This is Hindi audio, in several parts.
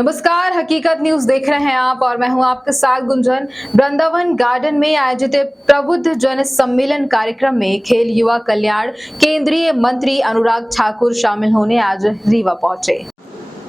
नमस्कार, हकीकत न्यूज देख रहे हैं आप और मैं हूं आपके साथ गुंजन। वृंदावन गार्डन में आयोजित प्रबुद्ध जन सम्मेलन कार्यक्रम में खेल युवा कल्याण केंद्रीय मंत्री अनुराग ठाकुर शामिल होने आज रीवा पहुंचे।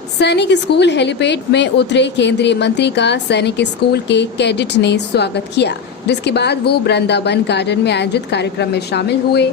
सैनिक स्कूल हेलीपैड में उतरे केंद्रीय मंत्री का सैनिक स्कूल के कैडेट ने स्वागत किया, जिसके बाद वो वृंदावन गार्डन में आयोजित कार्यक्रम में शामिल हुए।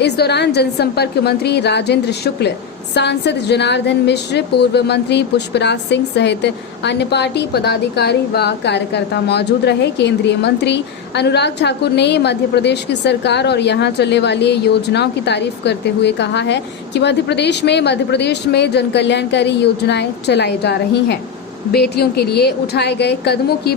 इस दौरान जनसंपर्क मंत्री राजेंद्र शुक्ल, सांसद जनार्दन मिश्र, पूर्व मंत्री पुष्पराज सिंह सहित अन्य पार्टी पदाधिकारी व कार्यकर्ता मौजूद रहे। केंद्रीय मंत्री अनुराग ठाकुर ने मध्य प्रदेश की सरकार और यहां चलने वाली योजनाओं की तारीफ करते हुए कहा है कि मध्य प्रदेश में जन कल्याणकारी योजनाएं चलाई जा रही हैं। बेटियों के लिए उठाए गए कदमों की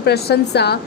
प्रशंसा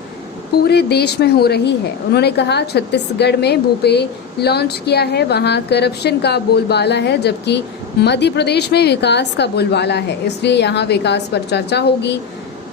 पूरे देश में हो रही है। उन्होंने कहा, छत्तीसगढ़ में भूपे लॉन्च किया है, वहां करप्शन का बोलबाला है, जबकि मध्य प्रदेश में विकास का बोलबाला है, इसलिए यहां विकास पर चर्चा होगी।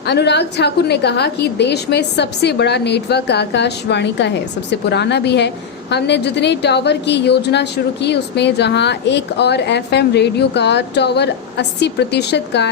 अनुराग ठाकुर ने कहा कि देश में सबसे बड़ा नेटवर्क आकाशवाणी का है, सबसे पुराना भी है। हमने जितने टावर की योजना शुरू की उसमें जहां एक और FM रेडियो का टावर 80% का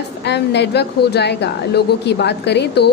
FM नेटवर्क हो जाएगा। लोगों की बात करें तो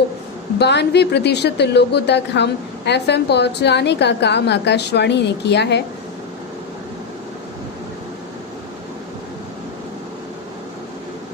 92% लोगों तक हम FM पहुंचाने का काम आकाशवाणी ने किया है।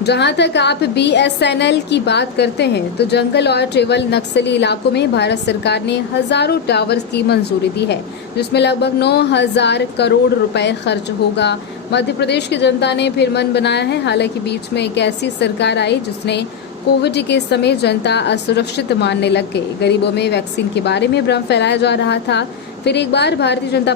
जहां तक आप BSNL की बात करते हैं तो जंगल और ट्रेवल नक्सली इलाकों में भारत सरकार ने हजारों टावर्स की मंजूरी दी है, जिसमें लगभग 9,000 करोड़ रुपए खर्च होगा। मध्य प्रदेश की जनता ने फिर मन बनाया है। हालांकि बीच में एक ऐसी सरकार आई जिसने कोविड के समय जनता असुरक्षित मानने लग गई। गरीबों में वैक्सीन के बारे में भ्रम फैलाया जा रहा था। फिर एक बार भारतीय जनता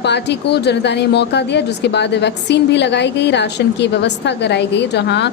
पार्टी को जनता ने मौका दिया, जिसके बाद वैक्सीन भी लगाई गई, राशन की व्यवस्था कराई गई। जहां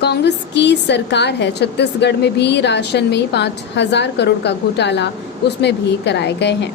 कांग्रेस की सरकार है, छत्तीसगढ़ में भी राशन में 5,000 करोड़ का घोटाला उसमें भी कराए गए हैं।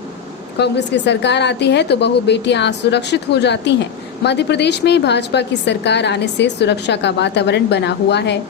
कांग्रेस की सरकार आती है तो बहु बेटियां असुरक्षित हो जाती हैं। मध्य प्रदेश में भाजपा की सरकार आने से सुरक्षा का वातावरण बना हुआ है।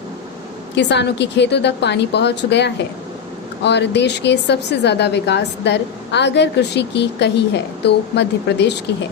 किसानों की खेतों तक पानी पहुंच गया है और देश के सबसे ज्यादा विकास दर अगर कृषि की कही है तो मध्य प्रदेश की है।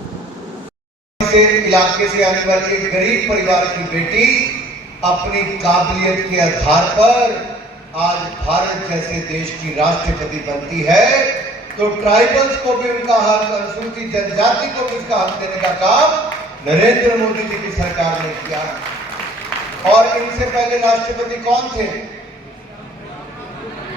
इलाके से आने वाली एक गरीब परिवार की बेटी अपनी काबिलियत के आधार पर आज भारत जैसे देश की राष्ट्रपति बनती है, तो ट्राइबल्स को भी उनका हक, अनुसूचित जनजाति को भी उसका हक देने का काम नरेंद्र मोदी जी की सरकार ने किया। और इनसे पहले राष्ट्रपति कौन थे?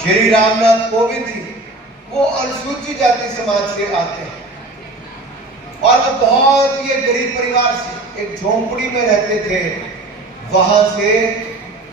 श्री रामनाथ कोविंद जी। वो अनुसूचित जाति समाज से आते हैं और वो बहुत ही गरीब परिवार से एक झोंपड़ी में रहते थे। वहां से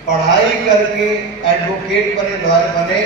पढ़ाई करके एडवोकेट बने, लॉयर बने,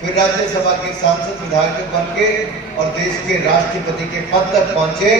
फिर राज्यसभा के सांसद विधायक बन के और देश के राष्ट्रपति के पद तक पहुंचे।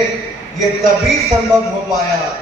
ये तभी संभव हो पाया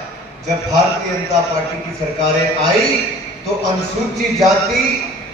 जब भारतीय जनता पार्टी की सरकारें आई तो अनुसूचित जाति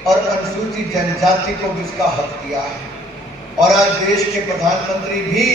और अनुसूचित जनजाति को भी इसका हक दिया है। और आज देश के प्रधानमंत्री भी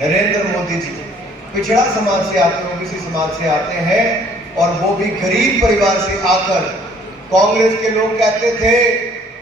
नरेंद्र मोदी जी पिछड़ा समाज से आते हैं, ओबीसी समाज से आते हैं, और वो भी गरीब परिवार से आकर। कांग्रेस के लोग कहते थे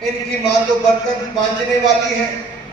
इनकी मां तो बर्तन मांजने वाली है,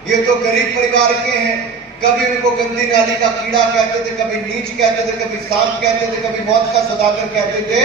ये तो गरीब परिवार के हैं। कभी उनको गंदी नाली का कीड़ा कहते थे, कभी नीच कहते थे, कभी सांप कहते थे, कभी मौत का सौदागर कहते थे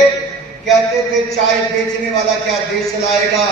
चाय बेचने वाला क्या देश चलाएगा।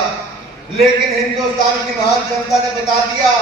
लेकिन हिंदुस्तान की महान जनता ने बता दिया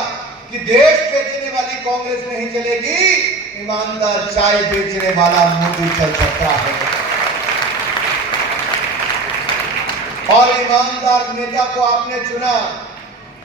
कि देश बेचने वाली कांग्रेस नहीं चलेगी, ईमानदार चाय बेचने वाला मोदी चल सकता है। और ईमानदार नेता को आपने चुना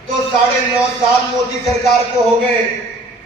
तो 9.5 साल मोदी सरकार को हो गए,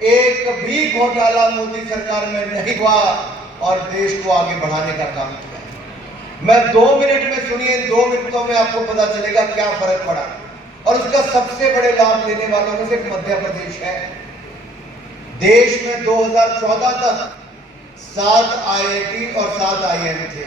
एक भी घोटाला मोदी सरकार में नहीं हुआ और देश को आगे बढ़ाने का काम किया। मैं 2 मिनट में, सुनिए, 2 मिनटों में आपको पता चलेगा क्या फर्क पड़ा। और उसका सबसे बड़े लाभ लेने वालों में से मध्य प्रदेश है। देश में 2014 तक 7 IIT और 7 IIM थे,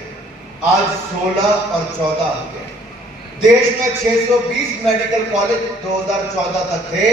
आज 16 और 14 हो गए। देश में 620 मेडिकल कॉलेज 2014 तक थे,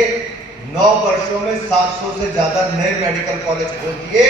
9 वर्षों में 700 से ज्यादा नए मेडिकल कॉलेज खोल दिए।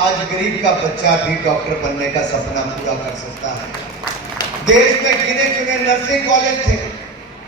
आज गरीब का बच्चा भी डॉक्टर बनने का सपना पूरा कर सकता है। देश में गिने चुने नर्सिंग कॉलेज थे,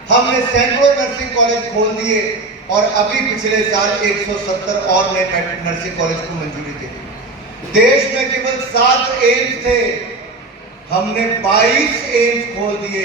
हमने सैकड़ों नर्सिंग कॉलेज खोल दिए और अभी पिछले साल 170 और नए नर्सिंग कॉलेज को मंजूरी दे दी। देश में केवल 7 एम्स थे, हमने 22 एम्स खोल दिए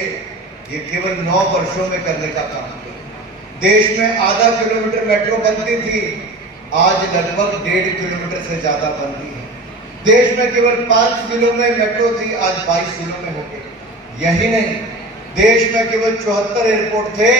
ये केवल 9 वर्षों में करने का काम किया। देश में आधा किलोमीटर मेट्रो बनती थी, आज लगभग 1.5 किलोमीटर से ज्यादा बनती है। देश में केवल 5 जिलों में मेट्रो थी, आज 22 जिलों में हो गई। यही नहीं, देश में केवल 74 एयरपोर्ट थे,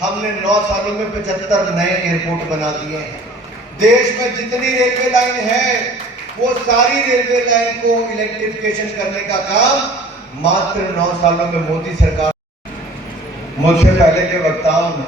हमने 9 सालों में 75 नए एयरपोर्ट बना दिए हैं। देश में जितनी रेलवे लाइन है वो सारी रेलवे लाइन को इलेक्ट्रिफिकेशन करने का काम मात्र 9 सालों में मोदी सरकार। मुझसे पहले के वक्ताओं ने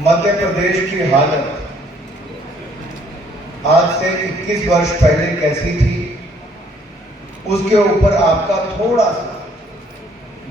मध्य प्रदेश की हालत आज से 21 वर्ष पहले कैसी थी उसके ऊपर आपका थोड़ा सा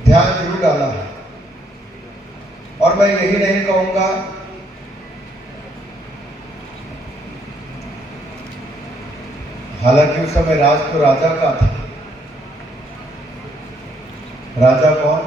ध्यान जरूर डाला है। और मैं यही नहीं कहूंगा हालांकि उस समय राज तो राजा का था। राजा कौन?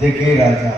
दिघी राजा।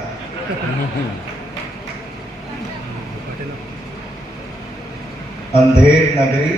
अंधेर नगरी,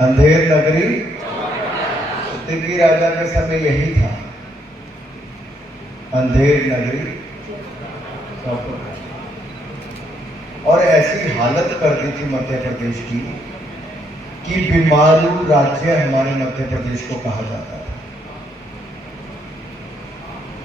अंधेर नगरी दिघी राजा के समय यही था, अंधेर नगरी। और ऐसी हालत कर दी थी मध्य प्रदेश की कि बीमारू राज्य हमारे मध्य प्रदेश को कहा जाता था।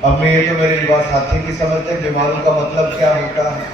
अब मैं ये तो मेरे युवा साथी भी समझते हैं बीमारू का मतलब क्या होता है।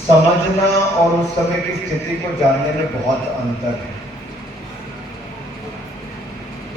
समझना और उस समय की स्थिति को जानने में बहुत अंतर है।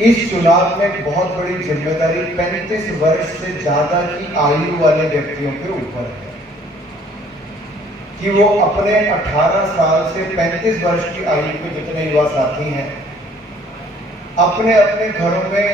इस चुनाव में एक बहुत बड़ी जिम्मेदारी 35 वर्ष से ज्यादा की आयु वाले व्यक्तियों के ऊपर है कि वो अपने 18 साल से 35 वर्ष की आयु के जितने युवा साथी हैं अपने अपने घरों में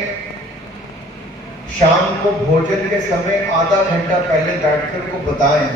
शाम को भोजन के समय आधा घंटा पहले बैठकर को बताएं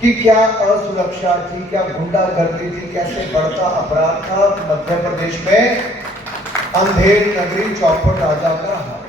कि क्या असुरक्षा थी, क्या गुंडागर्दी थी, कैसे बढ़ता अपराध था मध्य प्रदेश में। अंधेर नगरी चौपट राजा का हाल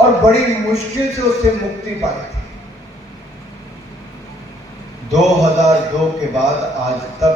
और बड़ी मुश्किल से उससे मुक्ति पाई थी। 2002 के बाद आज तक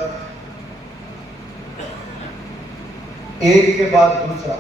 एक के बाद दूसरा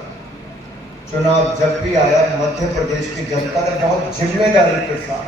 चुनाव जब भी आया मध्य प्रदेश की जनता ने बहुत जिम्मेदारी के साथ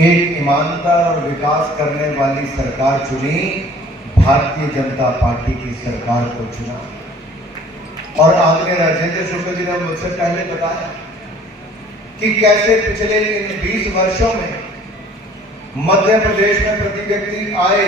एक ईमानदार और विकास करने वाली सरकार चुनी, भारतीय जनता पार्टी की सरकार को चुना। और आदरणीय राजेंद्र शुक्ल जी ने मुझसे पहले बताया कि कैसे पिछले इन 20 वर्षों में मध्य प्रदेश में प्रति व्यक्ति आय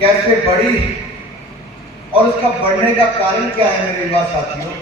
कैसे बढ़ी और उसका बढ़ने का कारण क्या है मेरे युवा साथियों।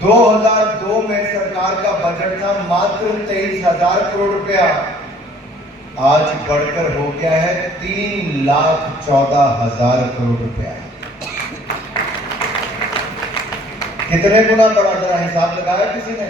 2002 में सरकार का बजट था मात्र 23,000 करोड़ रुपया, आज बढ़कर हो गया है 3,14,000 करोड़ रुपया। कितने गुना बढ़ा, जरा हिसाब लगाया किसी ने?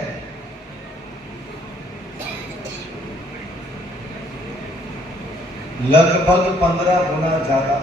लगभग 15 गुना ज्यादा।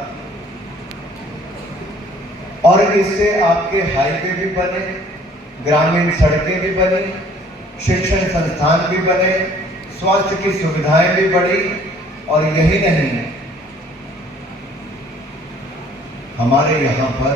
और इससे आपके हाईवे भी बने, ग्रामीण सड़कें भी बनी, शिक्षण संस्थान भी बने, स्वास्थ्य की सुविधाएं भी बढ़ी। और यही नहीं, हमारे यहाँ पर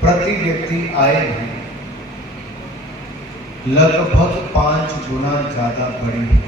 प्रति व्यक्ति आय भी लगभग 5 गुना ज्यादा बढ़ी है।